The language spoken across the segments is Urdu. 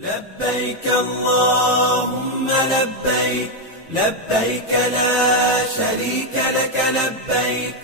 لبيك اللهم لبيك لبيك لا شريك لك لبيك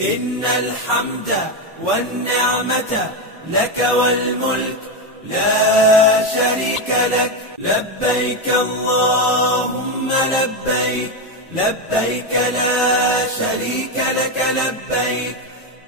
إن الحمد والنعمة لك والملك لا شريك لك لبيك اللهم لبيك لبيك لا شريك لك لبيك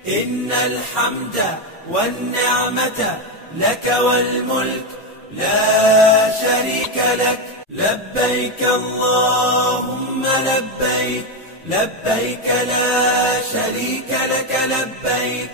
إن الحمد والنعمة لك والملك لا شريك لك لبيك اللهم لبيك لبيك لا شريك لك لبيك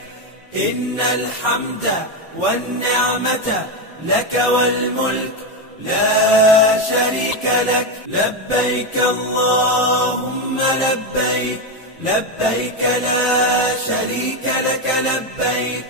إن الحمد والنعمة لك والملك لا شريك لك لبيك اللهم لبيك لبيك لا شريك لك لبيك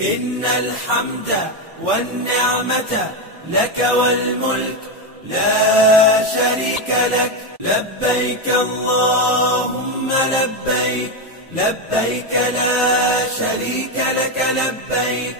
إن الحمد والنعمة لك والملك لا شريك لك لبيك اللهم لبيك لبيك لا شريك لك لبيك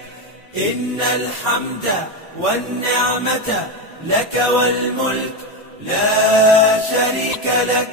إن الحمد والنعمة لك والملك لا شريك لك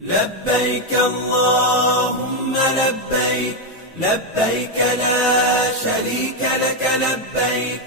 لبيك اللهم لبيك لبيك لا شريك لك لبيك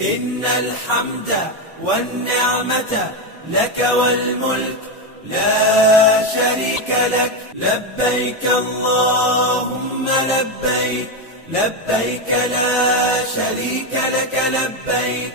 إن الحمد والنعمة لك والملك لا شريك لك لبيك اللهم لبيك لبيك لا شريك لك لبيك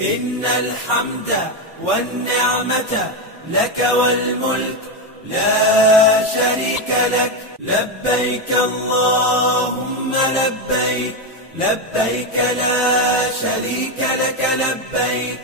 إن الحمد والنعمة لك والملك لا شريك لك لبيك اللهم لبيك لبيك لا شريك لك لبيك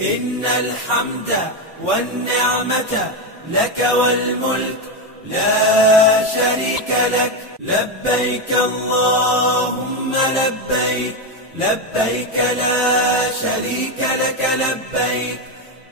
إن الحمد والنعمة لك والملك لا شريك لك لبيك اللهم لبيك لبيك لا شريك لك لبيك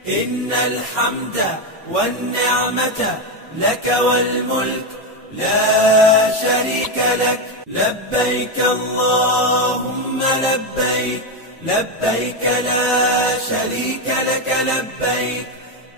إن الحمد والنعمة لك والملك لا شريك لك لبيك اللهم لبيك لبيك لا شريك لك لبيك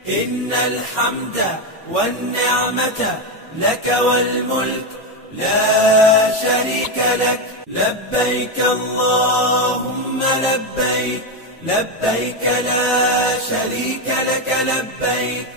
إن الحمد والنعمة لك والملك لا شريك لك لبيك اللهم لبيك لبيك لا شريك لك لبيك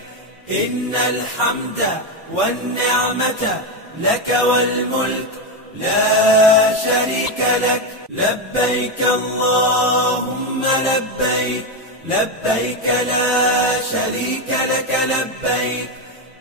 إن الحمد والنعمة لك والملك لا شريك لك لبيك اللهم لبيك لبيك لا شريك لك لبيك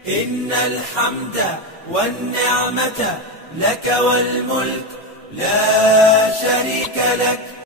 إن الحمد والنعمة لك والملك لا شريك لك